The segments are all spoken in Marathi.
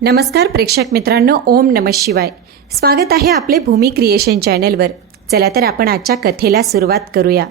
नमस्कार प्रेक्षक मित्रांनो, ओम नमः शिवाय. स्वागत आहे आपले भूमी क्रिएशन चॅनलवर. चला तर आपण आजच्या कथेला सुरुवात करूया.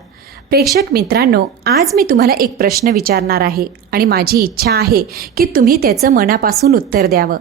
प्रेक्षक मित्रांनो, आज मी तुम्हाला एक प्रश्न विचारणार आहे आणि माझी इच्छा आहे की तुम्ही त्याचं मनापासून उत्तर द्यावं.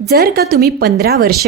जर का तुम्ही 15 वर्ष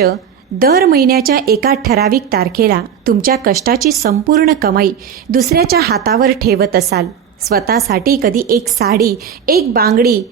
दर महिन्याच्या एका ठराविक तारखेला तुमच्या कष्टाची संपूर्ण कमाई दुसऱ्याच्या हातावर ठेवत असाल, स्वतःसाठी कधी एक साडी, एक बांगडी,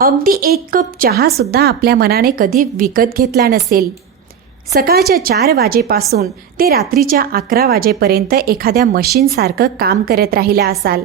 अगदी एक कप चहासुद्धा आपल्या मनाने कधी विकत घेतला नसेल, सकाळच्या 4 वाजेपासून ते रात्रीच्या 11 वाजेपर्यंत एखाद्या मशीनसारखं काम करत राहिला असाल,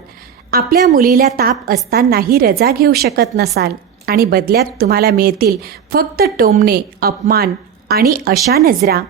आपल्या मुलीला ताप असतानाही रजा घेऊ शकत नसाल आणि बदल्यात तुम्हाला मिळतील फक्त टोमणे, अपमान आणि अशा नजरा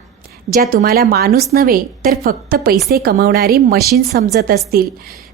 ज्या तुम्हाला माणूस नव्हे तर फक्त पैसे कमवणारी मशीन समजत असतील,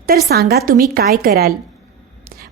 तर सांगा तुम्ही काय कराल?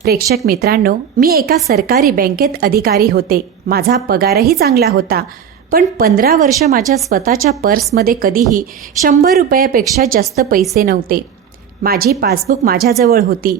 प्रेक्षक मित्रांनो, मी एका सरकारी बँकेत अधिकारी होते. माझा पगारही चांगला होता, पण 15 वर्ष माझ्या स्वतःच्या पर्समध्ये कधीही 100 रुपयापेक्षा जास्त पैसे नव्हते. माझी पासबुक माझ्याजवळ होती,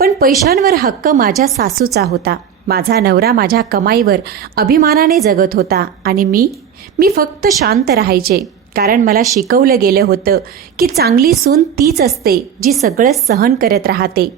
पण पैशांवर हक्क माझ्या सासूचा होता. माझा नवरा माझ्या कमाईवर अभिमानाने जगत होता आणि मी फक्त शांत राहायचे, कारण मला शिकवलं गेलं होतं की चांगली सून तीच असते जी सगळं सहन करत राहते.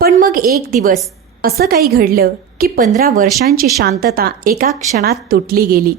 पण मग एक दिवस असं काही घडलं की 15 वर्षांची शांतता एका क्षणात तुटली गेली.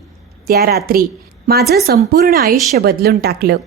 त्या रात्री माझं संपूर्ण आयुष्य बदलून टाकलं.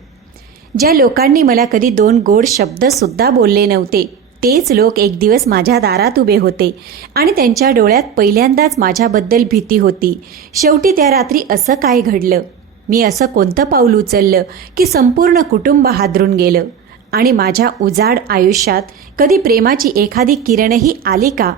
ज्या लोकांनी मला कधी 2 गोड शब्दसुद्धा बोलले नव्हते, तेच लोक एक दिवस माझ्या दारात उभे होते आणि त्यांच्या डोळ्यात पहिल्यांदाच माझ्याबद्दल भीती होती. शेवटी त्या रात्री असं काय घडलं? मी असं कोणतं पाऊल उचललं की संपूर्ण कुटुंब हादरून गेलं आणि माझ्या उजाड आयुष्यात कधी प्रेमाची एखादी किरणही आली का?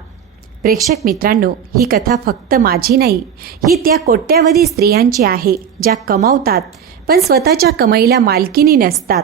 प्रेक्षक मित्रांनो, ही कथा फक्त माझी नाही, ही त्या कोट्यावधी स्त्रियांची आहे ज्या कमावतात पण स्वतःच्या कमाईला मालकीनी नसतात.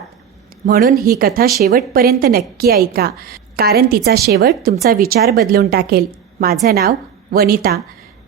म्हणून ही कथा शेवटपर्यंत नक्की ऐका, कारण तिचा शेवट तुमचा विचार बदलून टाकेल. माझं नाव वनिता.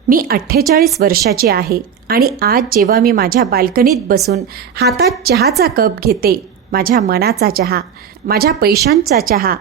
मी 48 वर्षाची आहे आणि आज जेव्हा मी माझ्या बाल्कनीत बसून हातात चहाचा कप घेते, माझ्या मनाचा चहा, माझ्या पैशांचा चहा,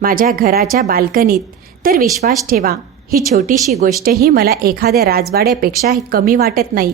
माझ्या घराच्या बाल्कनीत, तर विश्वास ठेवा, ही छोटीशी गोष्टही मला एखाद्या राजवाड्यापेक्षा कमी वाटत नाही.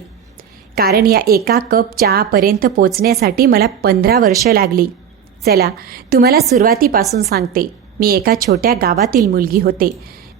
कारण या एका कप चहापर्यंत पोचण्यासाठी मला 15 वर्ष लागली. चला तुम्हाला सुरुवातीपासून सांगते. मी एका छोट्या गावातील मुलगी होते.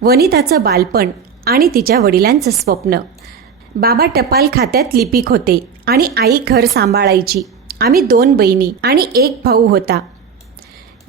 वनिताचं बालपण आणि तिच्या वडिलांचं स्वप्न. बाबा टपाल खात्यात लिपिक होते आणि आई घर सांभाळायची. आम्ही 2 बहिणी आणि 1 भाऊ होता.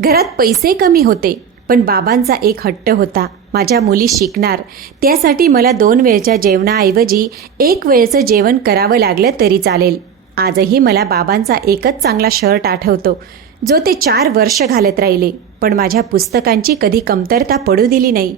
घरात पैसे कमी होते, पण बाबांचा एक हट्ट होता, माझ्या मुली शिकणार, त्यासाठी मला 2 वेळच्या जेवणाऐवजी 1 वेळचं जेवण करावं लागलं तरी चालेल. आजही मला बाबांचा एकच चांगला शर्ट आठवतो, जो ते 4 वर्ष घालत राहिले, पण माझ्या पुस्तकांची कधी कमतरता पडू दिली नाही.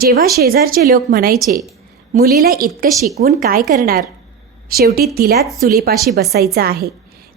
जेव्हा शेजारचे लोक म्हणायचे, मुलीला इतकं शिकवून काय करणार, शेवटी तिलाच चुलीपाशी बसायचं आहे,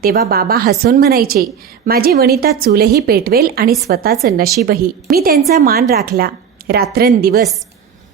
तेव्हा बाबा हसून म्हणायचे, माझी वनिता चूलही पेटवेल आणि स्वतःचं नशीबही. मी त्यांचा मान राखला.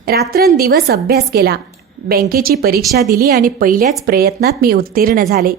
रात्रंदिवस अभ्यास केला. बँकेची परीक्षा दिली आणि पहिल्याच प्रयत्नात मी उत्तीर्ण झाले.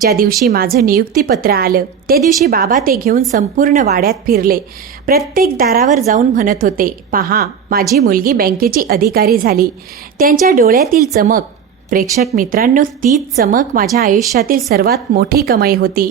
ज्या दिवशी माझं नियुक्तीपत्र आलं, त्या दिवशी बाबा ते घेऊन संपूर्ण वाड्यात फिरले. प्रत्येक दारावर जाऊन म्हणत होते, पहा, माझी मुलगी बँकेची अधिकारी झाली. त्यांच्या डोळ्यातील चमक, प्रेक्षक मित्रांनो, तीच चमक माझ्या आयुष्यातील सर्वात मोठी कमाई होती.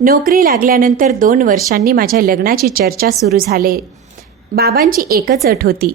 नोकरी लागल्यानंतर 2 वर्षांनी माझ्या लग्नाची चर्चा सुरू झाली. बाबांची एकच अट होती,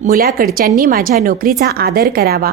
मुलाकडच्यांनी माझ्या नोकरीचा आदर करावा.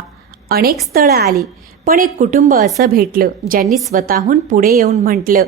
अनेक स्थळं आली, पण एक कुटुंब असं भेटलं ज्यांनी स्वतःहून पुढे येऊन म्हटलं,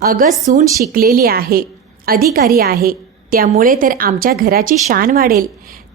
अगं सून शिकलेली आहे, अधिकारी आहे, त्यामुळे तर आमच्या घराची शान वाढेल.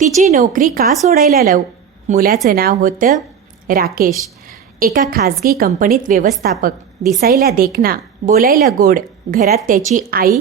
तिची नोकरी का सोडायला लावू? मुलाचं नाव होतं राकेश. एका खाजगी कंपनीत व्यवस्थापक, दिसायला देखणा, बोलायला गोड. घरात त्याची आई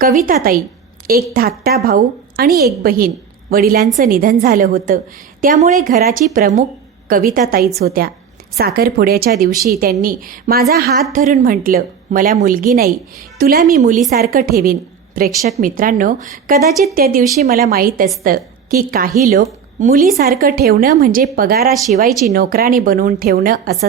कविताताई, एक धाकटा भाऊ आणि 1 बहीण. वडिलांचं निधन झालं होतं, त्यामुळे घराची प्रमुख कविताताईच होत्या. साखरपुड्याच्या दिवशी त्यांनी माझा हात धरून म्हटलं, मला मुलगी नाही, तुला मी मुलीसारखं ठेवीन. प्रेक्षक मित्रांनो, कदाचित त्या दिवशी मला माहीत असतं की काही लोक मुलीसारखं ठेवणं म्हणजे पगाराशिवायची नोकराणी बनवून ठेवणं असं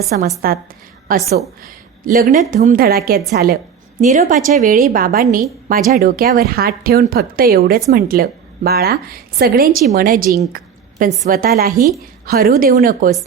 समजतात. असो, लग्न धूमधडाक्यात झालं. निरोपाच्या वेळी बाबांनी माझ्या डोक्यावर हात ठेवून फक्त एवढंच म्हटलं, बाळा, सगळ्यांची मनं जिंक, पण स्वतःलाही हरू देऊ नकोस.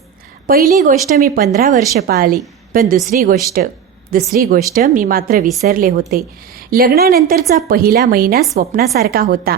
पहिली गोष्ट मी 15 वर्ष पाळली, पण दुसरी गोष्ट मी मात्र विसरले होते. लग्नानंतरचा पहिला महिना स्वप्नासारखा होता.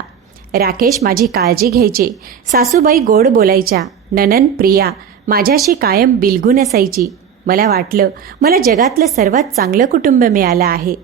राकेश माझी काळजी घ्यायचे, सासूबाई गोड बोलायच्या, नणंद प्रिया माझ्याशी कायम बिलगून असायची. मला वाटलं मला जगातलं सर्वात चांगलं कुटुंब मिळालं आहे.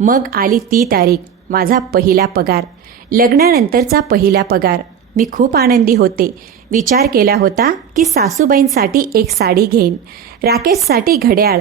मग आली ती तारीख, माझा पहिला पगार, लग्नानंतरचा पहिला पगार. मी खूप आनंदी होते. विचार केला होता की सासूबाईंसाठी एक साडी घेईन, राकेशसाठी घड्याळ,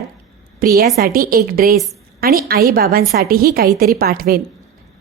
प्रियासाठी एक ड्रेस आणि आईबाबांसाठीही काहीतरी पाठवेन.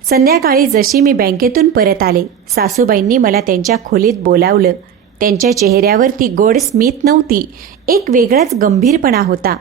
संध्याकाळी जशी मी बँकेतून परत आले, सासूबाईंनी मला त्यांच्या खोलीत बोलावलं. त्यांच्या चेहऱ्यावर ती गोड स्मित नव्हती, एक वेगळाच गंभीरपणा होता.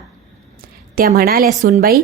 त्या म्हणाल्या, सूनबाई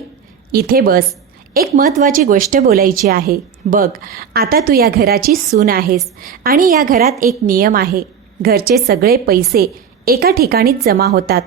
इथे बस, एक महत्त्वाची गोष्ट बोलायची आहे. बघ, आता तू या घराची सून आहेस आणि या घरात एक नियम आहे. घरचे सगळे पैसे एका ठिकाणीच जमा होतात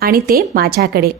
आणि ते माझ्याकडे.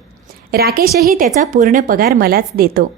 राकेशही त्याचा पूर्ण पगार मलाच देतो.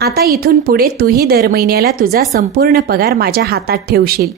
आता इथून पुढे तूही दर महिन्याला तुझा संपूर्ण पगार माझ्या हातात ठेवशील.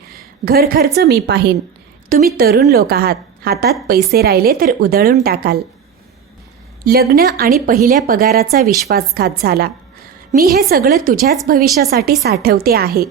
घर खर्च मी पाहीन. तुम्ही तरुण लोक आहात, हातात पैसे राहिले तर उधळून टाकाल. लग्न आणि पहिल्या पगाराचा विश्वासघात झाला. मी हे सगळं तुझ्याच भविष्यासाठी साठवते आहे,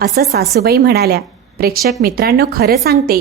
असं सासूबाई म्हणाल्या. प्रेक्षक मित्रांनो, खरं सांगते,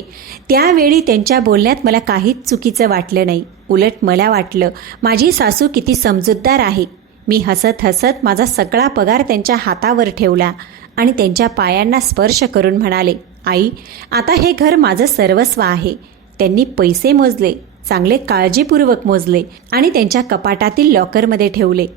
त्यावेळी त्यांच्या बोलण्यात मला काहीच चुकीचं वाटलं नाही. उलट मला वाटलं माझी सासू किती समजूतदार आहे. मी हसत हसत माझा सगळा पगार त्यांच्या हातावर ठेवला आणि त्यांच्या पायांना स्पर्श करून म्हणाले, आई, आता हे घर माझं सर्वस्व आहे. त्यांनी पैसे मोजले, चांगले काळजीपूर्वक मोजले आणि त्यांच्या कपाटातील लॉकरमध्ये ठेवले.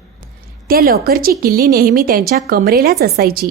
त्या लॉकरची किल्ली नेहमी त्यांच्या कमरेलाच असायची.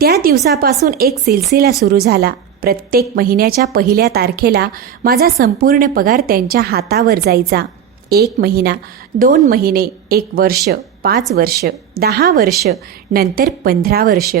त्या दिवसापासून एक सिलसिला सुरू झाला. प्रत्येक महिन्याच्या पहिल्या तारखेला माझा संपूर्ण पगार त्यांच्या हातावर जायचा. 1 महिना, 2 महिने, 1 वर्ष, 5 वर्ष, 10 वर्ष, नंतर 15 वर्ष.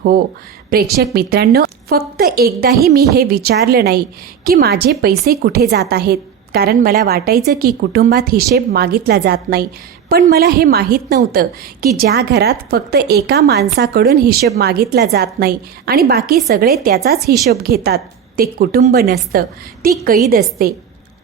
हो प्रेक्षक मित्रांनो, फक्त एकदाही मी हे विचारलं नाही की माझे पैसे कुठे जात आहेत, कारण मला वाटायचं की कुटुंबात हिशेब मागितला जात नाही. पण मला हे माहीत नव्हतं की ज्या घरात फक्त एका माणसाकडून हिशोब मागितला जात नाही आणि बाकी सगळे त्याचाच हिशोब घेतात, ते कुटुंब नसतं, ती कैद असते.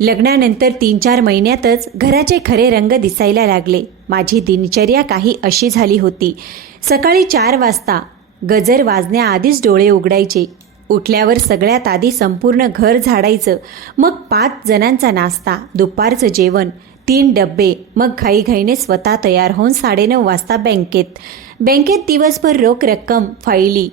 लग्नानंतर 3-4 महिन्यातच घराचे खरे रंग दिसायला लागले. माझी दिनचर्या काही अशी झाली होती. सकाळी 4 वाजता गजर वाजण्याआधीच डोळे उघडायचे. उठल्यावर सगळ्यात आधी संपूर्ण घर झाडायचं. मग 5 जणांचा नाश्ता, दुपारचं जेवण, 3 डब्बे. मग घाईघाईने स्वतः तयार होऊन 9:30 वाजता बँकेत दिवसभर रोख रक्कम, फाईली,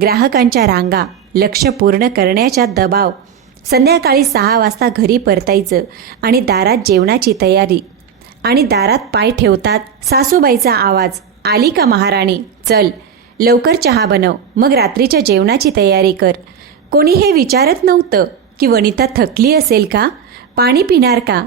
ग्राहकांच्या रांगा, लक्ष पूर्ण करण्याचा दबाव. संध्याकाळी 6 वाजता घरी परतायचं आणि दारात जेवणाची तयारी. आणि दारात पाय ठेवतात सासूबाईचा आवाज, आली का महाराणी, चल लवकर चहा बनव, मग रात्रीच्या जेवणाची तयारी कर. कोणी हे विचारत नव्हतं की वनिता थकली असेल का, पाणी पिणार का.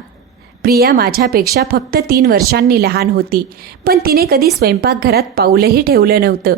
प्रिया माझ्यापेक्षा फक्त 3 वर्षांनी लहान होती, पण तिने कधी स्वयंपाकघरात पाऊलही ठेवलं नव्हतं.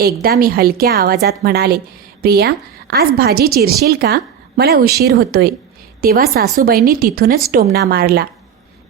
एकदा मी हलक्या आवाजात म्हणाले, प्रिया, आज भाजी चिरशील का, मला उशीर होतोय. तेव्हा सासूबाईंनी तिथूनच टोमणा मारला,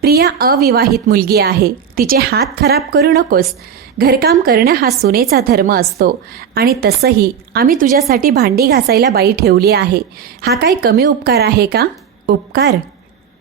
प्रिया अविवाहित मुलगी आहे, तिचे हात खराब करू नकोस. घरकाम करणं हा सुनेचा धर्म असतो आणि तसंही आम्ही तुझ्यासाठी भांडी घासायला बाई ठेवली आहे. हा काय कमी उपकार आहे का. उपकार?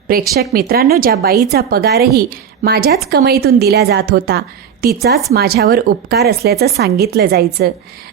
प्रेक्षक मित्रांनो, ज्या बाईचा पगारही माझ्याच कमाईतून दिला जात होता, तिचाच माझ्यावर उपकार असल्याचं सांगितलं जायचं.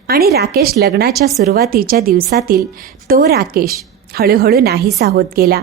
आणि राकेश लग्नाच्या सुरुवातीच्या दिवसातील तो राकेश हळूहळू नाहीसा होत गेला.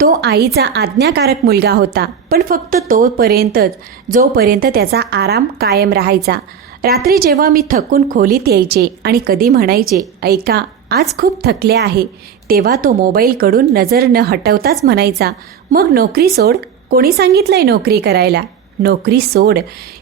तो आईचा आज्ञाकारक मुलगा होता, पण फक्त तोपर्यंतच जोपर्यंत त्याचा आराम कायम राहायचा. रात्री जेव्हा मी थकून खोलीत यायचे आणि कधी म्हणायचे, ऐका आज खूप थकले आहे, तेव्हा तो मोबाईलकडून नजर न हटवताच म्हणायचा, मग नोकरी सोड, कोणी सांगितलंय नोकरी करायला, नोकरी सोड.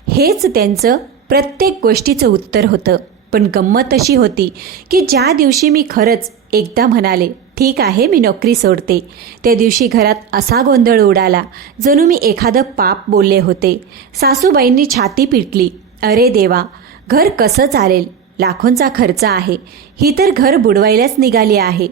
हेच त्यांचं प्रत्येक गोष्टीचं उत्तर होतं. पण गंमत अशी होती की ज्या दिवशी मी खरंच एकदा म्हणाले, ठीक आहे मी नोकरी सोडते, त्या दिवशी घरात असा गोंधळ उडाला जणू मी एखादं पाप बोलले होते. सासूबाईंनी छाती पिटली, अरे देवा, घर कसं चालेल, लाखोंचा खर्च आहे, ही तर घर बुडवायलाच निघाली आहे.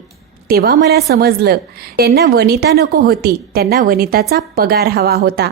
तेव्हा मला समजलं, त्यांना वनिता नको होती, त्यांना वनिताचा पगार हवा होता.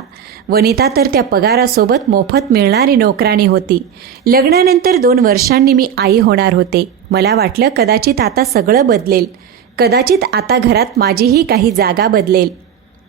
वनिता तर त्या पगारासोबत मोफत मिळणारी नोकराणी होती. लग्नानंतर 2 वर्षांनी मी आई होणार होते. मला वाटलं कदाचित आता सगळं बदलेल, कदाचित आता घरात माझीही काही जागा बदलेल.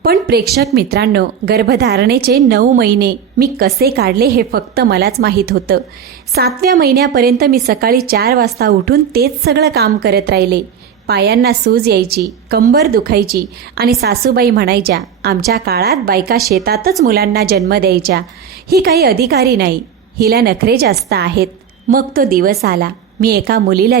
पण प्रेक्षक मित्रांनो, गर्भधारणेचे 9 महिने मी कसे काढले हे फक्त मलाच माहीत होतं. 7व्या महिन्यापर्यंत मी सकाळी 4 वाजता उठून तेच सगळं काम करत राहिले. पायांना सूज यायची, कंबर दुखायची आणि सासूबाई म्हणायच्या, आमच्या काळात बायका शेतातच मुलांना जन्म द्यायच्या, ही काही अधिकारी नाही, हिला नखरे जास्त आहेत. मग तो दिवस आला. मी एका मुलीला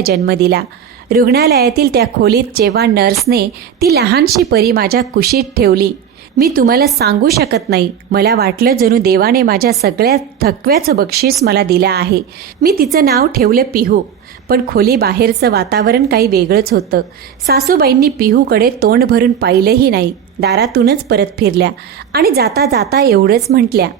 जन्म दिला. रुग्णालयातील त्या खोलीत जेव्हा नर्सने ती लहानशी परी माझ्या कुशीत ठेवली, मी तुम्हाला सांगू शकत नाही. मला वाटलं जणू देवाने माझ्या सगळ्या थकव्याचं बक्षीस मला दिलं आहे. मी तिचं नाव ठेवलं पिहू. पण खोली बाहेरचं वातावरण काही वेगळंच होतं. सासूबाईंनी पिहूकडे तोंड भरून पाहिलंही नाही. दारातूनच परत फिरल्या आणि जाता जाता एवढंच म्हटल्या,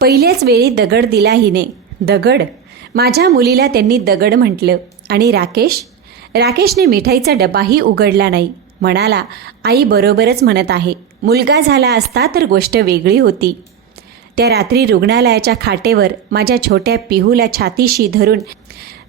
पहिल्याच वेळी दगड दिला हिने. दगड? माझ्या मुलीला त्यांनी दगड म्हटलं. आणि राकेशने मिठाईचा डबाही उघडला नाही. म्हणाला, आई बरोबरच म्हणत आहे. मुलगा झाला असता तर गोष्ट वेगळी होती. त्या रात्री रुग्णालयाच्या खाटेवर माझ्या छोट्या पिहूला छातीशी धरून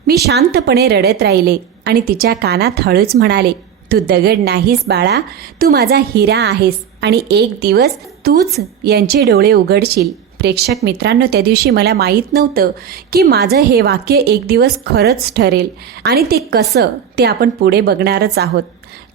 मी शांतपणे रडत राहिले आणि तिच्या कानात हळूच म्हणाले, तू दगड नाहीस बाळा, तू माझा हिरा आहेस आणि एक दिवस तूच यांचे डोळे उघडशील. प्रेक्षक मित्रांनो, त्या दिवशी मला माहीत नव्हतं की माझं हे वाक्य एक दिवस खरंच ठरेल आणि ते कसं ते आपण पुढे बघणारच आहोत.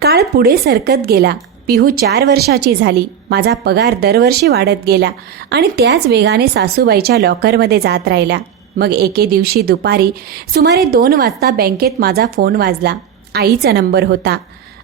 काळ पुढे सरकत गेला. पिहू 4 वर्षाची झाली. माझा पगार दरवर्षी वाढत गेला आणि त्याच वेगाने सासूबाईच्या लॉकरमध्ये जात राहिला. मग एके दिवशी दुपारी सुमारे 2 वाजता बँकेत माझा फोन वाजला. आईचा नंबर होता.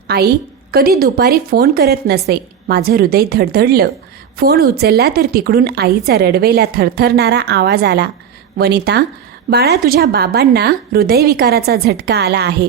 आई कधी दुपारी फोन करत नसे. माझं हृदय धडधडलं. फोन उचलला तर तिकडून आईचा रडवेला थरथरणारा आवाज आला, वनिता, बाळा तुझ्या बाबांना हृदयविकाराचा झटका आला आहे.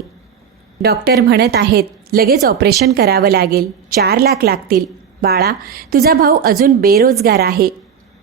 डॉक्टर म्हणत आहेत लगेच ऑपरेशन करावं लागेल. 4 लाख लागतील. बाळा तुझा भाऊ अजून बेरोजगार आहे.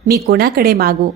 मी कोणाकडे मागू?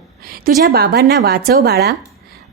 तुझ्या बाबांना वाचव बाळा.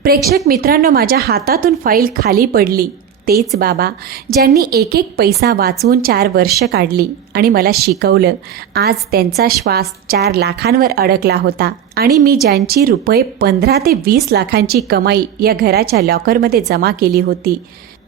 प्रेक्षक मित्रांनो, माझ्या हातातून फाईल खाली पडली. तेच बाबा ज्यांनी एक एक पैसा वाचवून 4 वर्ष काढली आणि मला शिकवलं. आज त्यांचा श्वास 4 लाखांवर अडकला होता आणि मी ज्यांची रुपये 15 ते 20 लाखांची कमाई या घराच्या लॉकरमध्ये जमा केली होती.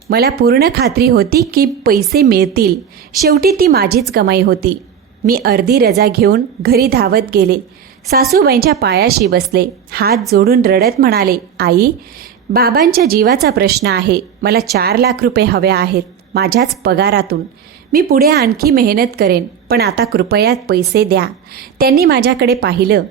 मला पूर्ण खात्री होती की पैसे मिळतील. शेवटी ती माझीच कमाई होती. मी अर्धी रजा घेऊन घरी धावत गेले. सासूबाईंच्या पायाशी बसले. हात जोडून रडत म्हणाले, आई बाबांच्या जीवाचा प्रश्न आहे. मला 4 लाख रुपये हवे आहेत माझ्याच पगारातून. मी पुढे आणखी मेहनत करेन, पण आता कृपया पैसे द्या. त्यांनी माझ्याकडे पाहिलं.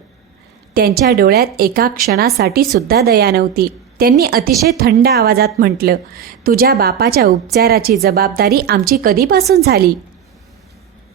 त्यांच्या डोळ्यात एका क्षणासाठी सुद्धा दया नव्हती. त्यांनी अतिशय थंड आवाजात म्हटलं, तुझ्या बापाच्या उपचाराची जबाबदारी आमची कधीपासून झाली?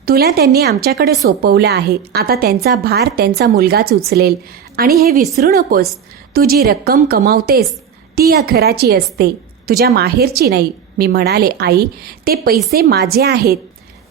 तुला त्यांनी आमच्याकडे सोपवलं आहे. आता त्यांचा भार त्यांचा मुलगाच उचलेल. आणि हे विसरू नकोस, तू जी रक्कम कमावतेस ती या घराची असते, तुझ्या माहेरची नाही. मी म्हणाले, आई ते पैसे माझे आहेत.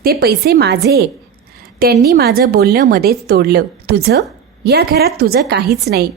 ते पैसे माझे. त्यांनी माझं बोलणं मध्येच तोडलं. तुझं? या घरात तुझं काहीच नाही.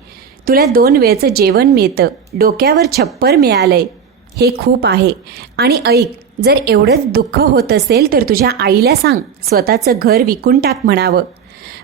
तुला 2 वेळचं जेवण मिळतं. डोक्यावर छप्पर मिळालंय. हे खूप आहे. आणि ऐक, जर एवढंच दुःख होत असेल तर तुझ्या आईला सांग स्वतःचं घर विकून टाक म्हणावं.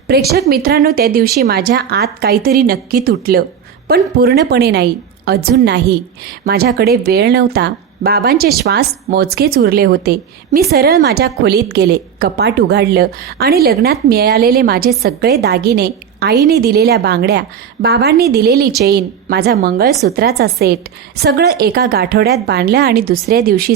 प्रेक्षक मित्रांनो, त्या दिवशी माझ्या आत काहीतरी नक्की तुटलं, पण पूर्णपणे नाही. अजून नाही. माझ्याकडे वेळ नव्हता. बाबांचे श्वास मोजकेच उरले होते. मी सरळ माझ्या खोलीत गेले. कपाट उघडलं आणि लग्नात मिळालेले माझे सगळे दागिने, आईने दिलेल्या बांगड्या, बाबांनी दिलेली चेन, माझा मंगळसूत्राचा सेट सगळं एका गाठोड्यात बांधलं आणि दुसऱ्या दिवशी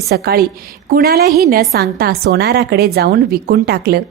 सकाळी कुणालाही न सांगता सोनाराकडे जाऊन विकून टाकलं.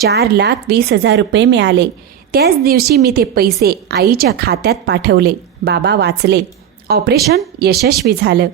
4,20,000 रुपये मिळाले. त्याच दिवशी मी ते पैसे आईच्या खात्यात पाठवले. बाबा वाचले. ऑपरेशन यशस्वी झालं.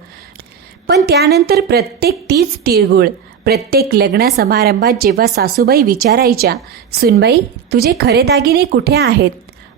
पण त्यानंतर प्रत्येक तीच तिळगुळ. प्रत्येक लग्न समारंभात जेव्हा सासूबाई विचारायच्या, सुनबाई तुझे खरे दागिने कुठे आहेत?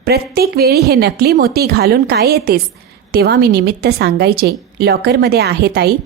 प्रत्येक वेळी हे नकली मोती घालून काय येतेस? तेव्हा मी निमित्त सांगायचे, लॉकरमध्ये आहेत आई.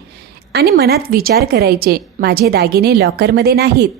आणि मनात विचार करायचे, माझे दागिने लॉकरमध्ये नाहीत,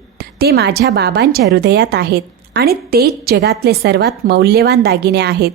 ते माझ्या बाबांच्या हृदयात आहेत आणि तेच जगातले सर्वात मौल्यवान दागिने आहेत.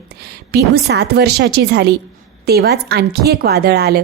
पिहू 7 वर्षाची झाली तेव्हाच आणखी एक वादळ आलं.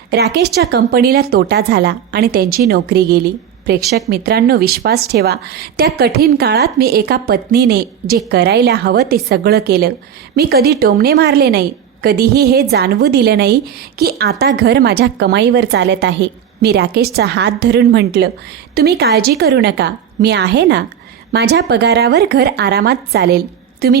राकेशच्या कंपनीला तोटा झाला आणि त्यांची नोकरी गेली. प्रेक्षक मित्रांनो, विश्वास ठेवा, त्या कठीण काळात मी एका पत्नीने जे करायला हवं ते सगळं केलं. मी कधी टोमणे मारले नाही. कधीही हे जाणवू दिलं नाही की आता घर माझ्या कमाईवर चालत आहे. मी राकेशचा हात धरून म्हटलं, तुम्ही काळजी करू नका, मी आहे ना. माझ्या पगारावर घर आरामात चालेल. तुम्ही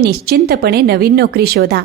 निश्चिंतपणे नवीन नोकरी शोधा.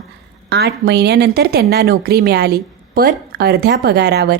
8 महिन्यानंतर त्यांना नोकरी मिळाली, पण अर्ध्या पगारावर.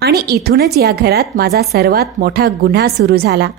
आणि इथूनच या घरात माझा सर्वात मोठा गुन्हा सुरू झाला.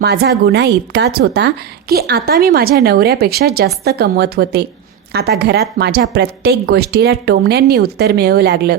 माझा गुन्हा इतकाच होता की आता मी माझ्या नवऱ्यापेक्षा जास्त कमवत होते. आता घरात माझ्या प्रत्येक गोष्टीला टोमण्यांनी उत्तर मिळू लागलं.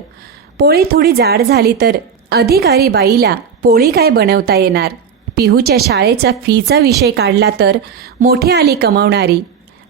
पोळी थोडी जाड झाली तर अधिकारी बाईला पोळी काय बनवता येणार. पिहूच्या शाळेच्या फीचा विषय काढला तर मोठी आली कमावणारी.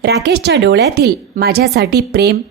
राकेशच्या डोळ्यातील माझ्यासाठी प्रेम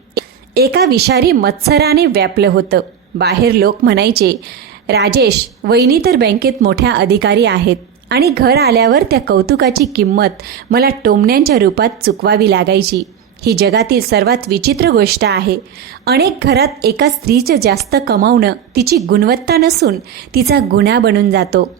एका विषारी मत्सराने व्यापलं होतं. बाहेर लोक म्हणायचे, राजेश, वहिनी तर बँकेत मोठ्या अधिकारी आहेत. आणि घर आल्यावर त्या कौतुकाची किंमत मला टोमण्यांच्या रूपात चुकवावी लागायची. ही जगातील सर्वात विचित्र गोष्ट आहे. अनेक घरात एका स्त्रीचं जास्त कमावणं तिची गुणवत्ता नसून तिचा गुन्हा बनून जातो.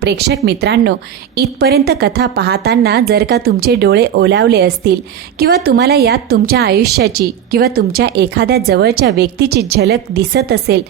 प्रेक्षक मित्रांनो, इथपर्यंत कथा पाहताना जर का तुमचे डोळे ओलावले असतील किंवा तुम्हाला यात तुमच्या आयुष्याची किंवा तुमच्या एखाद्या जवळच्या व्यक्तीची झलक दिसत असेल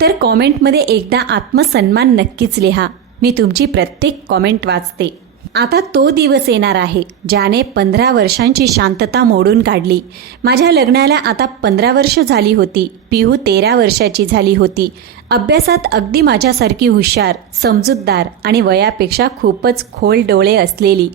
तर कॉमेंटमध्ये एकदा आत्मसन्मान नक्कीच लिहा. मी तुमची प्रत्येक कॉमेंट वाचते. आता तो दिवस येणार आहे ज्याने 15 वर्षांची शांतता मोडून काढली. माझ्या लग्नाला आता 15 वर्ष झाली होती. पिहू 13 वर्षाची झाली होती. अभ्यासात अगदी माझ्यासारखी हुशार, समजूतदार आणि वयापेक्षा खूपच खोल डोळे असलेली.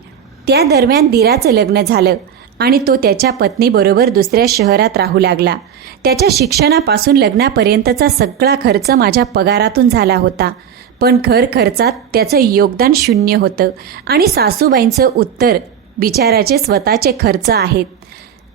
त्या दरम्यान दिराचं लग्न झालं आणि तो त्याच्या पत्नीबरोबर दुसऱ्या शहरात राहू लागला. त्याच्या शिक्षणापासून लग्नापर्यंतचा सगळा खर्च माझ्या पगारातून झाला होता. पण घर खर्चात त्याचं योगदान शून्य होतं आणि सासूबाईंचं उत्तर, बिचाराचे स्वतःचे खर्च आहेत.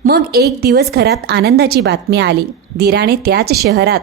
मग एक दिवस घरात आनंदाची बातमी आली. दिराने त्याच शहरात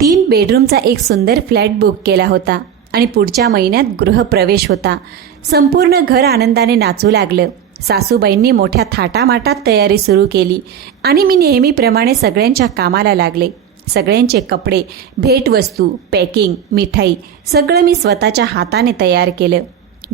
3 बेडरूमचा एक सुंदर फ्लॅट बुक केला होता आणि पुढच्या महिन्यात गृहप्रवेश होता. संपूर्ण घर आनंदाने नाचू लागलं. सासूबाईंनी मोठ्या थाटामाटात तयारी सुरू केली आणि मी नेहमीप्रमाणे सगळ्यांच्या कामाला लागले. सगळ्यांचे कपडे, भेटवस्तू, पॅकिंग, मिठाई सगळं मी स्वतःच्या हाताने तयार केलं.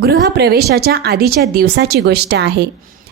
गृहप्रवेशाच्या आधीच्या दिवसाची गोष्ट आहे.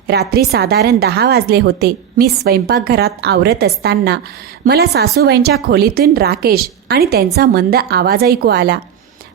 रात्री साधारण 10 वाजले होते. मी स्वयंपाकघरात आवरत असताना मला सासूबाईंच्या खोलीतून राकेश आणि त्यांचा मंद आवाज ऐकू आला.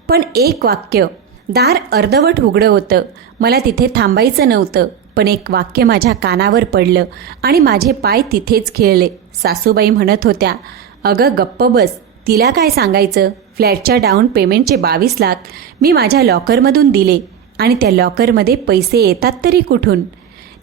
पण एक वाक्य. दार अर्धवट उघडं होतं. मला तिथे थांबायचं नव्हतं, पण एक वाक्य माझ्या कानावर पडलं आणि माझे पाय तिथेच खिळले. सासूबाई म्हणत होत्या, अगं गप्प बस, तिला काय सांगायचं. फ्लॅटच्या डाऊन पेमेंटचे 22 लाख मी माझ्या लॉकरमधून दिले आणि त्या लॉकरमध्ये पैसे येतात तरी कुठून.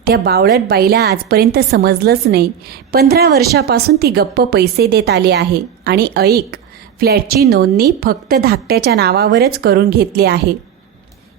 त्या बावळट बाईला आजपर्यंत समजलंच नाही. 15 वर्षापासून ती गप्प पैसे देत आली आहे. आणि ऐक, फ्लॅटची नोंदणी फक्त धाकट्याच्या नावावरच करून घेतली आहे.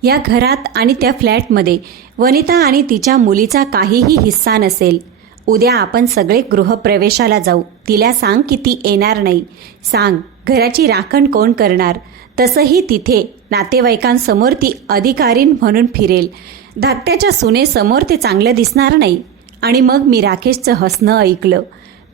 या घरात आणि त्या फ्लॅटमध्ये वनिता आणि तिच्या मुलीचा काहीही हिस्सा नसेल. उद्या आपण सगळे गृहप्रवेशाला जाऊ. तिला सांग की ती येणार नाही. सांग, घराची राखण कोण करणार. तसंही तिथे नातेवाईकांसमोर ती अधिकारीण म्हणून फिरेल. धाकट्याच्या सुनेसमोर ते चांगलं दिसणार नाही. आणि मग मी राकेशचं हसणं ऐकलं.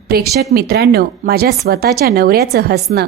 प्रेक्षक मित्रांनो, माझ्या स्वतःच्या नवऱ्याचं हसणं.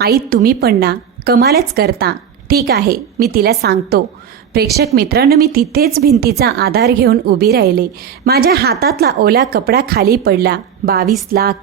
आई, तुम्ही पण ना, कमालच करता. ठीक आहे, मी तिला सांगतो. प्रेक्षक मित्रांनो, मी तिथेच भिंतीचा आधार घेऊन उभी राहिले. माझ्या हातातला ओला कपडा खाली पडला. 22 लाख,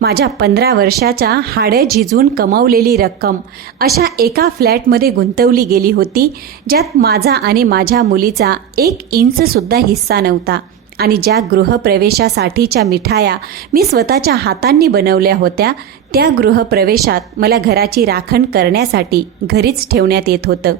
माझ्या 15 वर्षाच्या हाडं झिजवून कमावलेली रक्कम अशा एका फ्लॅटमध्ये गुंतवली गेली होती, ज्यात माझा आणि माझ्या मुलीचा 1 इंचसुद्धा हिस्सा नव्हता. आणि ज्या गृहप्रवेशासाठीच्या मिठाया मी स्वतःच्या हातांनी बनवल्या होत्या, त्या गृहप्रवेशात मला घराची राखण करण्यासाठी घरीच ठेवण्यात येत होतं.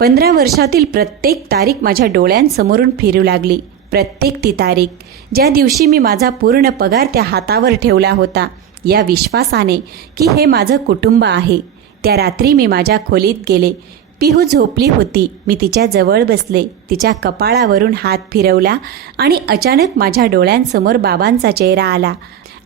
15 वर्षातील प्रत्येक तारीख माझ्या डोळ्यांसमोरून फिरू लागली. प्रत्येक ती तारीख ज्या दिवशी मी माझा पूर्ण पगार त्या हातावर ठेवला होता, या विश्वासाने की हे माझं कुटुंब आहे. त्या रात्री मी माझ्या खोलीत गेले. पिहू झोपली होती. मी तिच्या जवळ बसले. तिच्या कपाळावरून हात फिरवला आणि अचानक माझ्या डोळ्यांसमोर बाबांचा चेहरा आला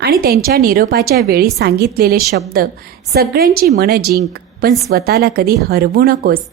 आणि त्यांच्या निरोपाच्या वेळी सांगितलेले शब्द. सगळ्यांची मनं जिंक, पण स्वतःला कधी हरवू नकोस.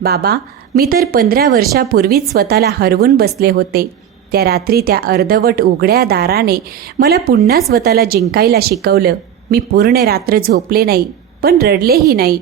बाबा, मी तर 15 वर्षापूर्वीच स्वतःला हरवून बसले होते. त्या रात्री त्या अर्धवट उघड्या दाराने मला पुन्हा स्वतःला जिंकायला शिकवलं. मी पूर्ण रात्र झोपले नाही, पण रडलेही नाही.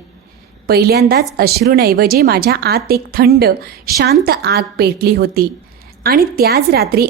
पहिल्यांदाच अश्रूंऐवजी माझ्या आत एक थंड, शांत आग पेटली होती. आणि त्याच रात्री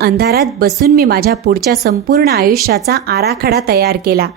अंधारात बसून मी माझ्या पुढच्या संपूर्ण आयुष्याचा आराखडा तयार केला.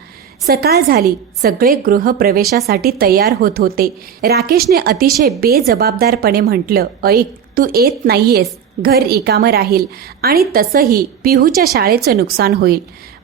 सकाळ झाली. सगळे गृहप्रवेशासाठी तयार होत होते. राकेशने अतिशय बेजबाबदारपणे म्हटलं, ऐक, तू येत नाहीयेस. घर रिकामं राहील आणि तसंही पिहूच्या शाळेचं नुकसान होईल.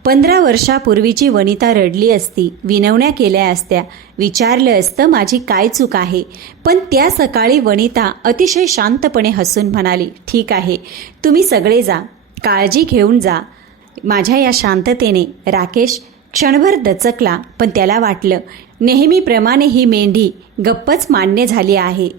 15 वर्षापूर्वीची वनिता रडली असती, विनवण्या केल्या असत्या, विचारलं असतं माझी काय चूक आहे. पण त्या सकाळी वनिता अतिशय शांतपणे हसून म्हणाली, ठीक आहे, तुम्ही सगळे जा, काळजी घेऊन जा. माझ्या या शांततेने राकेश क्षणभर दचकला, पण त्याला वाटलं नेहमीप्रमाणे ही मेंढी गप्पच मान्य झाली आहे.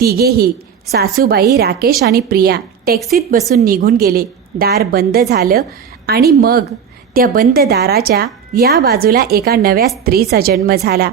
तिघेही, सासूबाई, राकेश आणि प्रिया टॅक्सीत बसून निघून गेले. दार बंद झालं आणि मग त्या बंद दाराच्या या बाजूला एका नव्या स्त्रीचा जन्म झाला.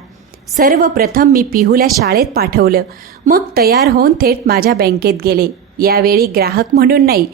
सर्वप्रथम मी पिहूला शाळेत पाठवलं, मग तयार होऊन थेट माझ्या बँकेत गेले. यावेळी ग्राहक म्हणून नाही,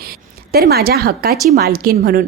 तर माझ्या हक्काची मालकीण म्हणून.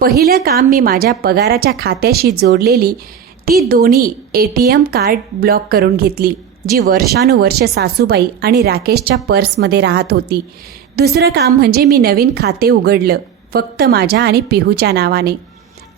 पहिलं काम मी माझ्या पगाराच्या खात्याशी जोडलेली ती दोन्ही ATM कार्ड ब्लॉक करून घेतली, जी वर्षानुवर्ष सासूबाई आणि राकेशच्या पर्समध्ये राहत होती. दुसरं काम म्हणजे मी नवीन खाते उघडलं, फक्त माझ्या आणि पिहूच्या नावाने,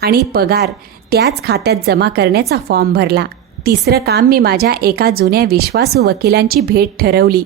आणि पगार त्याच खात्यात जमा करण्याचा फॉर्म भरला. तिसरं काम मी माझ्या एका जुन्या विश्वासू वकिलांची भेट ठरवली.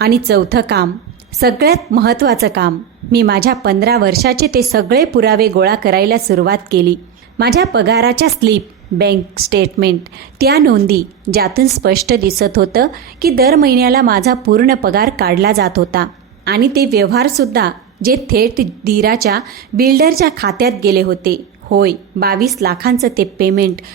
आणि चौथं काम, सगळ्यात महत्त्वाचं काम, मी माझ्या 15 वर्षाचे ते सगळे पुरावे गोळा करायला सुरुवात केली. माझ्या पगाराच्या स्लिप, बँक स्टेटमेंट, त्या नोंदी, ज्यातून स्पष्ट दिसत होतं की दर महिन्याला माझा पूर्ण पगार काढला जात होता. आणि ते व्यवहारसुद्धा जे थेट दीराच्या बिल्डरच्या खात्यात गेले होते. होय, 22 लाखांचं ते पेमेंट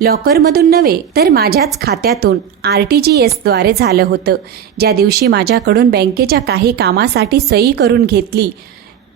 लॉकरमधून नव्हे, तर माझ्याच खात्यातून RTGSद्वारे झालं होतं, ज्या दिवशी माझ्याकडून बँकेच्या काही कामासाठी सही करून घेतली.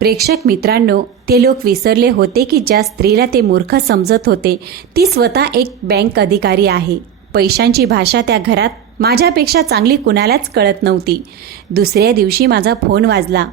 प्रेक्षक मित्रांनो, ते लोक विसरले होते की ज्या स्त्रीला ते मूर्ख समजत होते, ती स्वतः एक बँक अधिकारी आहे. पैशांची भाषा त्या घरात माझ्यापेक्षा चांगली कुणालाच कळत नव्हती. दुसऱ्या दिवशी माझा फोन वाजला,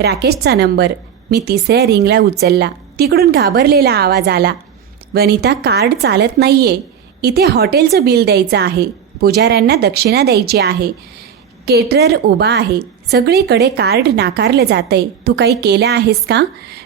राकेशचा नंबर. मी तिसऱ्या रिंगला उचलला. तिकडून घाबरलेला आवाज आला, वनिता, कार्ड चालत नाहीये. इथे हॉटेलचं बिल द्यायचं आहे, पुजाऱ्यांना दक्षिणा द्यायची आहे, केटरर उभा आहे, सगळीकडे कार्ड नाकारलं जातंय. तू काही केलं आहेस का?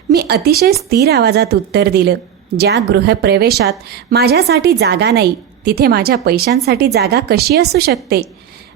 मी अतिशय स्थिर आवाजात उत्तर दिलं, ज्या गृहप्रवेशात माझ्यासाठी जागा नाही, तिथे माझ्या पैशांसाठी जागा कशी असू शकते?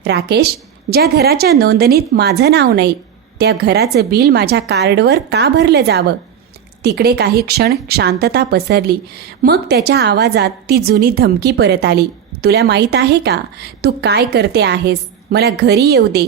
राकेश, ज्या घराच्या नोंदणीत माझं नाव नाही, त्या घराचं बिल माझ्या कार्डवर का भरलं जावं? तिकडे काही क्षण शांतता पसरली. मग त्याच्या आवाजात ती जुनी धमकी परत आली, तुला माहीत आहे का तू काय करते आहेस? मला घरी येऊ दे.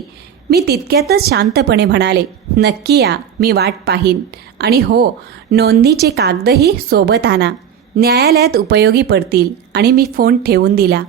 मी तितक्यातच शांतपणे म्हणाले, नक्की या, मी वाट पाहीन. आणि हो, नोंदणीचे कागदही सोबत आणा, न्यायालयात उपयोगी पडतील. आणि मी फोन ठेवून दिला.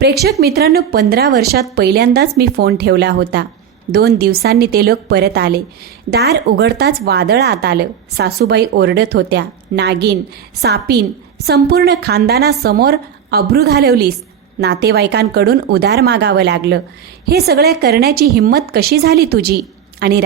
प्रेक्षक मित्रांनो, 15 वर्षात पहिल्यांदाच मी फोन ठेवला होता. 2 दिवसांनी ते लोक परत आले. दार उघडताच वादळ आत आलं. सासूबाई ओरडत होत्या, नागिन, सापीन, संपूर्ण खानदानासमोर अब्रू घालवलीस. नातेवाईकांकडून उधार मागावं लागलं. हे सगळं करण्याची हिंमत कशी झाली तुझी? आणि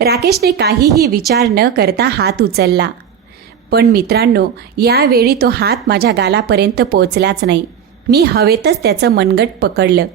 राकेशने काहीही विचार न करता हात उचलला. पण मित्रांनो, यावेळी तो हात माझ्या गालापर्यंत पोचलाच नाही. मी हवेतच त्याचं मनगट पकडलं.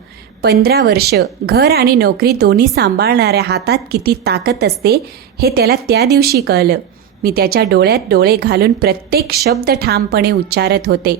15 वर्ष घर आणि नोकरी दोन्ही सांभाळणाऱ्या हातात किती ताकद असते हे त्याला त्या दिवशी कळलं. मी त्याच्या डोळ्यात डोळे घालून प्रत्येक शब्द ठामपणे उच्चारत होते,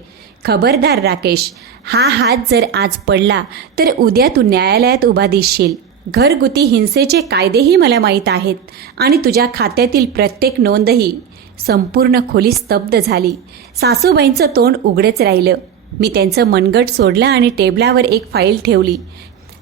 खबरदार राकेश, हा हात जर आज पडला तर उद्या तू न्यायालयात उभा दिसशील. घरगुती हिंसेचे कायदेही मला माहीत आहेत आणि तुझ्या खात्यातील प्रत्येक नोंदही. संपूर्ण खोली स्तब्ध झाली. सासूबाईंचं तोंड उघडेच राहिलं. मी त्यांचं मनगट सोडलं आणि टेबलावर एक फाईल ठेवली.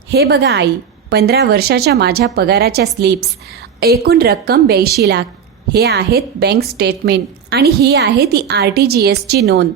हे बघा आई, 15 वर्षाच्या माझ्या पगाराच्या स्लिप्स, एकूण रक्कम 82 लाख. हे आहेत बँक स्टेटमेंट आणि ही आहे ती RTGSची नोंद.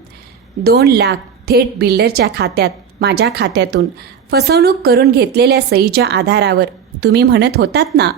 2 लाख थेट बिल्डरच्या खात्यात, माझ्या खात्यातून फसवणूक करून घेतलेल्या सहीच्या आधारावर. तुम्ही म्हणत होतात ना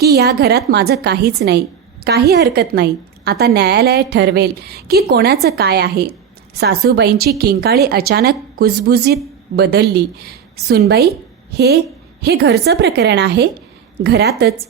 की या घरात माझं काहीच नाही. काही हरकत नाही, आता न्यायालय ठरवेल की कोणाचं काय आहे. सासूबाईंची किंकाळी अचानक कुजबुजीत बदलली. सुनबाई, हे घरचं प्रकरण आहे. घरातच.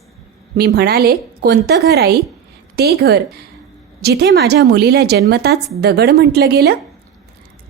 मी म्हणाले, कोणतं घर आई? ते घर जिथे माझ्या मुलीला जन्मताच दगड म्हटलं गेलं.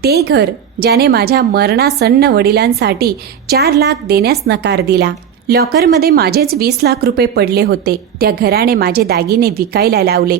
ते घर ज्याने माझ्या मरणासन्न वडिलांसाठी 4 लाख देण्यास नकार दिला. लॉकरमध्ये माझेच 20 लाख रुपये पडले होते. त्या घराने माझे दागिने विकायला लावले.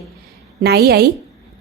नाही आई,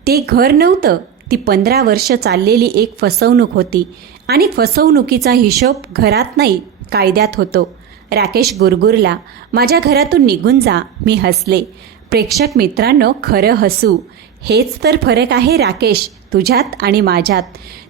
ते घर नव्हतं, ती 15 वर्ष चाललेली एक फसवणूक होती आणि फसवणुकीचा हिशोब घरात नाही कायद्यात होतो. राकेश गुरगुरला. माझ्या घरातून निघून जा. मी हसले. प्रेक्षक मित्रांनो, खरं हसू हेच तर फरक आहे राकेश, तुझ्यात आणि माझ्यात.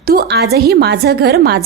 तू आजही माझं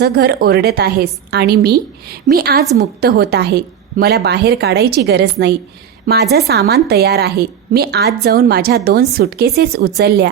घर ओरडत आहेस आणि मी आज मुक्त होत आहे. मला बाहेर काढायची गरज नाही. माझं सामान तयार आहे. मी आज जाऊन माझ्या 2 सुटकेसेस उचलल्या,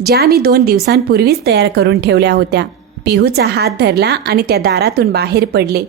ज्या मी 2 दिवसांपूर्वीच तयार करून ठेवल्या होत्या. पिहूचा हात धरला आणि त्या दारातून बाहेर पडले,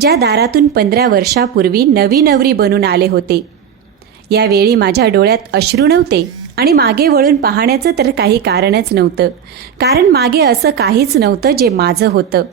ज्या दारातून 15 वर्षापूर्वी नवी नवरी बनून आले होते. यावेळी माझ्या डोळ्यात अश्रू नव्हते आणि मागे वळून पाहण्याचं तर काही कारणच नव्हतं, कारण मागे असं काहीच नव्हतं जे माझं होतं.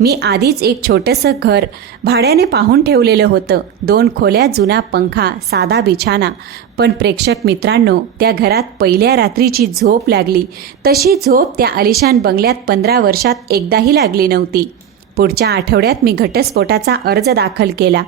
मी आधीच एक छोटंसं घर भाड्याने पाहून ठेवलेलं होतं. 2 खोल्या, जुना पंखा, साधा बिछाना. पण प्रेक्षक मित्रांनो, त्या घरात पहिल्या रात्रीची झोप लागली तशी झोप त्या आलिशान बंगल्यात 15 वर्षात एकदाही लागली नव्हती. पुढच्या आठवड्यात मी घटस्फोटाचा अर्ज दाखल केला.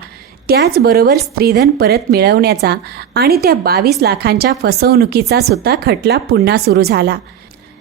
त्याचबरोबर स्त्रीधन परत मिळवण्याचा आणि त्या 22 लाखांच्या फसवणुकीचा सुद्धा खटला पुन्हा सुरू झाला.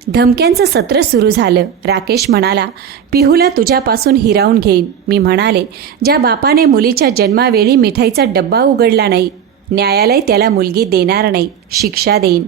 धमक्यांचं सत्र सुरू झालं. राकेश म्हणाला, पिहूला तुझ्यापासून हिरावून घेईन. मी म्हणाले, ज्या बापाने मुलीच्या जन्मावेळी मिठाईचा डब्बा उघडला नाही, न्यायालय त्याला मुलगी देणार नाही, शिक्षा देईन.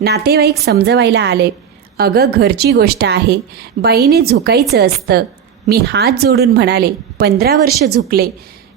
नातेवाईक समजवायला आले. अगं, घरची गोष्ट आहे, बाईने झुकायचं असतं. मी हात जोडून म्हणाले, 15 वर्ष झुकले,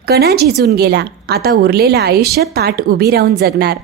कणा झिजून गेला, आता उरलेलं आयुष्य ताट उभी राहून जगणार.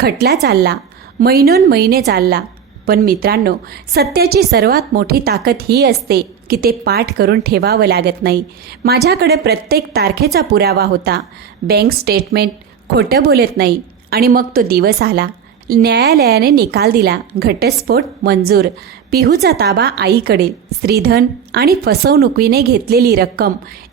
खटला चालला, महिने चालला. पण मित्रांनो, सत्याची सर्वात मोठी ताकद ही असते की ते पाठ करून ठेवावं लागत नाही. माझ्याकडे प्रत्येक तारखेचा पुरावा होता, बँक स्टेटमेंट, खोटं बोलत नाही. आणि मग तो दिवस आला. न्यायालयाने निकाल दिला. घटस्फोट मंजूर. पिहूचा ताबा आईकडे. स्त्रीधन आणि फसवणुकीने घेतलेली रक्कम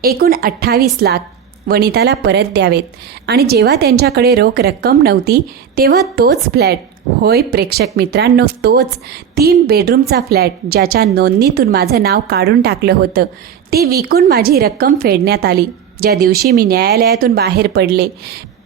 एकूण 28 लाख वनिताला परत द्यावेत. आणि जेव्हा त्यांच्याकडे रोख रक्कम नव्हती तेव्हा तोच फ्लॅट, होय प्रेक्षक मित्रांनो, तोच 3 बेडरूमचा फ्लॅट ज्याच्या नोंदणीतून माझं नाव काढून टाकलं होतं, ते विकून माझी रक्कम फेडण्यात आली. ज्या दिवशी मी न्यायालयातून बाहेर पडले,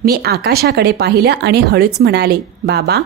मी आकाशाकडे पाहिलं आणि हळूच म्हणाले, बाबा,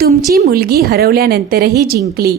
तुमची मुलगी हरवल्यानंतरही जिंकली.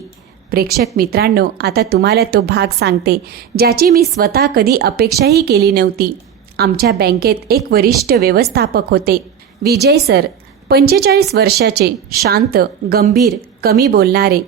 प्रेक्षक मित्रांनो, आता तुम्हाला तो भाग सांगते ज्याची मी स्वतः कधी अपेक्षाही केली नव्हती. आमच्या बँकेत एक वरिष्ठ व्यवस्थापक होते, विजय सर. 45 वर्षाचे, शांत, गंभीर, कमी बोलणारे.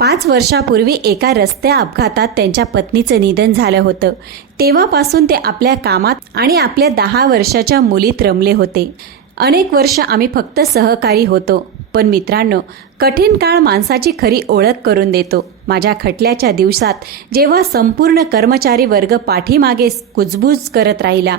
5 वर्षापूर्वी एका रस्ते अपघातात त्यांच्या पत्नीचं निधन झालं होतं. तेव्हापासून ते आपल्या कामात आणि आपल्या 10 वर्षाच्या मुलीत रमले होते. अनेक वर्ष आम्ही फक्त सहकारी होतो. पण मित्रांनो, कठीण काळ माणसाची खरी ओळख करून देतो. माझ्या खटल्याच्या दिवसात जेव्हा संपूर्ण कर्मचारी वर्ग पाठीमागे कुजबूज करत राहिला,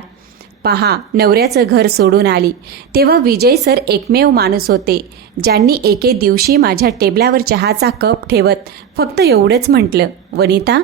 पहा, नवऱ्याचं घर सोडून आली, तेव्हा विजय सर एकमेव माणूस होते ज्यांनी एके दिवशी माझ्या टेबलावर चहाचा कप ठेवत फक्त एवढंच म्हटलं, वनिता,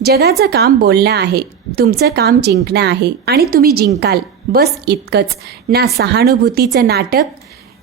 जगाचं काम बोलणं आहे, तुमचं काम जिंकणं आहे आणि तुम्ही जिंकाल. बस इतकंच. ना सहानुभूतीचं नाटक,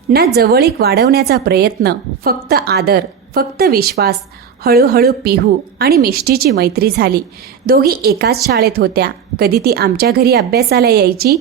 ना जवळीक वाढवण्याचा प्रयत्न, फक्त आदर, फक्त विश्वास. हळूहळू पिहू आणि मिष्टीची मैत्री झाली. दोघी एकाच शाळेत होत्या. कधी ती आमच्या घरी अभ्यासाला यायची,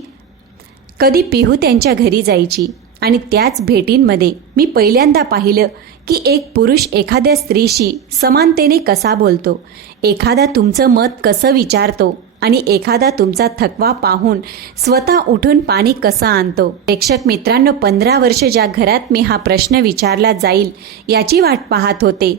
कधी पिहू त्यांच्या घरी जायची. आणि त्याच भेटींमध्ये मी पहिल्यांदा पाहिलं की एक पुरुष एखाद्या स्त्रीशी समानतेने कसा बोलतो, एखादा तुमचं मत कसं विचारतो आणि एखादा तुमचा थकवा पाहून स्वतः उठून पाणी कसं आणतो. प्रेक्षक मित्रांनो, 15 वर्ष ज्या घरात मी हा प्रश्न विचारला जाईल याची वाट पाहत होते,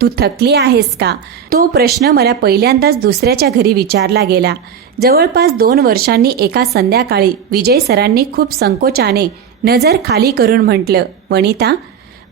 तू थकली आहेस का, तो प्रश्न मला पहिल्यांदाच दुसऱ्याच्या घरी विचारला गेला. जवळपास 2 वर्षांनी एका संध्याकाळी विजय सरांनी खूप संकोचाने नजर खाली करून म्हटलं, वनिता,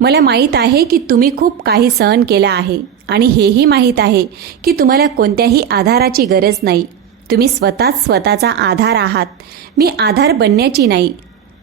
मला माहीत आहे की तुम्ही खूप काही सहन केलं आहे आणि हेही माहीत आहे की तुम्हाला कोणत्याही आधाराची गरज नाही. तुम्ही स्वतःचा आधार आहात. मी आधार बनण्याची नाही,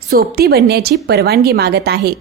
सोबती बनण्याची परवानगी मागत आहे.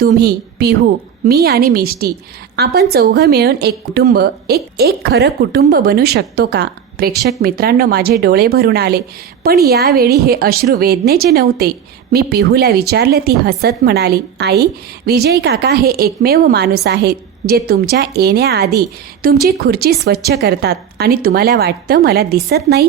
तुम्ही, पिहू, मी आणि मिष्टी, आपण चौघं मिळून एक कुटुंब, एक खरं कुटुंब बनू शकतो का? प्रेक्षक मित्रांनो, माझे डोळे भरून आले. पण यावेळी हे अश्रू वेदनेचे नव्हते. मी पिहूला विचारले. ती हसत म्हणाली, आई, विजय काका हे एकमेव माणूस आहेत जे तुमच्या येण्याआधी तुमची खुर्ची स्वच्छ करतात आणि तुम्हाला वाटतं मला दिसत नाही.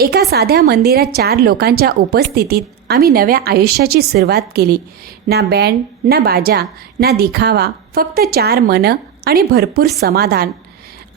एका साध्या मंदिरात 4 लोकांच्या उपस्थितीत आम्ही नव्या आयुष्याची सुरुवात केली. ना बँड, ना बाजा, ना दिखावा, फक्त 4 मनं आणि भरपूर समाधान.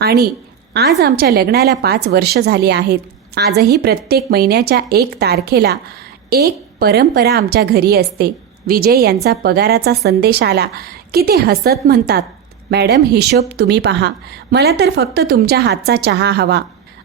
आणि आज आमच्या लग्नाला 5 वर्ष झाली आहेत. आजही प्रत्येक महिन्याच्या 1 तारखेला एक परंपरा आमच्या घरी असते. विजय यांचा पगाराचा संदेश आला की ते हसत म्हणतात, मॅडम हिशोब तुम्ही पहा, मला तर फक्त तुमच्या हातचा चहा हवा.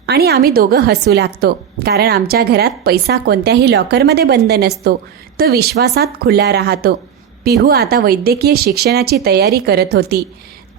आणि आम्ही दोघं हसू लागतो, कारण आमच्या घरात पैसा कोणत्याही लॉकरमध्ये बंद नसतो, तो विश्वासात खुला राहतो. पिहू आता वैद्यकीय शिक्षणाची तयारी करत होती.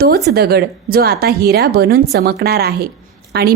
तोच दगड जो आता हिरा बनून चमकणार आहे. आणि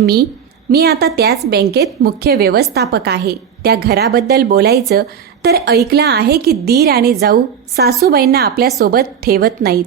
मी आता त्याच बँकेत मुख्य व्यवस्थापक आहे. त्या घराबद्दल बोलायचं तर ऐकलं आहे की दीर आणि जाऊ सासूबाईंना आपल्यासोबत ठेवत नाहीत.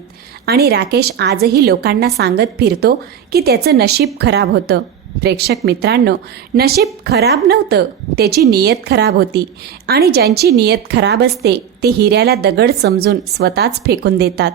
आणि राकेश आजही लोकांना सांगत फिरतो की त्याचं नशीब खराब होतं. प्रेक्षक मित्रांनो, नशीब खराब नव्हतं, त्याची नियत खराब होती. आणि ज्यांची नियत खराब असते ते हिऱ्याला दगड समजून स्वतःच फेकून देतात.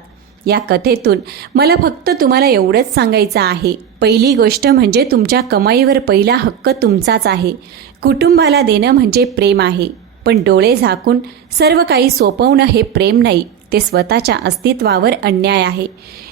या कथेतून मला फक्त तुम्हाला एवढंच सांगायचं आहे, पहिली गोष्ट म्हणजे तुमच्या कमाईवर पहिला हक्क तुमचाच आहे. कुटुंबाला देणं म्हणजे प्रेम आहे, पण डोळे झाकून सर्व काही सोपवणं हे प्रेम नाही, ते स्वतःच्या अस्तित्वावर अन्याय आहे.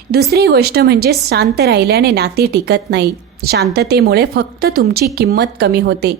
दुसरी गोष्ट म्हणजे शांत राहिल्याने नाती टिकत नाही. शांततेमुळे फक्त तुमची किंमत कमी होते.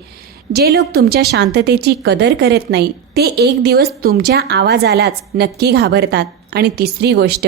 जे लोक तुमच्या शांततेची कदर करत नाही ते एक दिवस तुमच्या आवाजालाच नक्की घाबरतात. आणि तिसरी गोष्ट,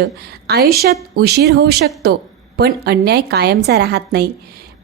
आयुष्यात उशीर होऊ शकतो पण अन्याय कायमचा राहत नाही.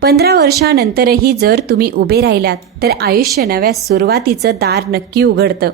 15 वर्षानंतरही जर तुम्ही उभे राहिलात तर आयुष्य नव्या सुरुवातीचं दार नक्की उघडतं.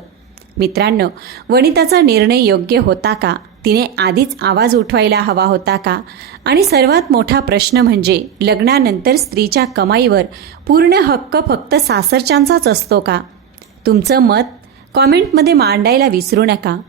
मित्रांनो, वनिताचा निर्णय योग्य होता का? तिने आधीच आवाज उठवायला हवा होता का? आणि सर्वात मोठा प्रश्न म्हणजे लग्नानंतर स्त्रीच्या कमाईवर पूर्ण हक्क फक्त सासरच्यांचाच असतो का? तुमचं मत कॉमेंटमध्ये मांडायला विसरू नका.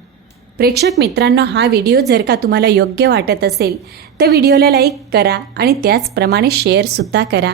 प्रेक्षक मित्रांनो, हा व्हिडिओ जर का तुम्हाला योग्य वाटत असेल तर व्हिडिओला लाईक करा आणि त्याचप्रमाणे शेअरसुद्धा करा.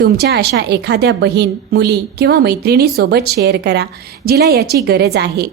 तुमच्या अशा एखाद्या बहीण, मुली किंवा मैत्रिणीसोबत शेअर करा जिला याची गरज आहे.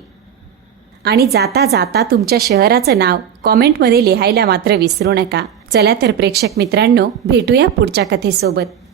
आणि जाता जाता तुमच्या शहराचं नाव कॉमेंटमध्ये लिहायला मात्र विसरू नका. चला तर प्रेक्षक मित्रांनो, भेटूया पुढच्या कथेसोबत.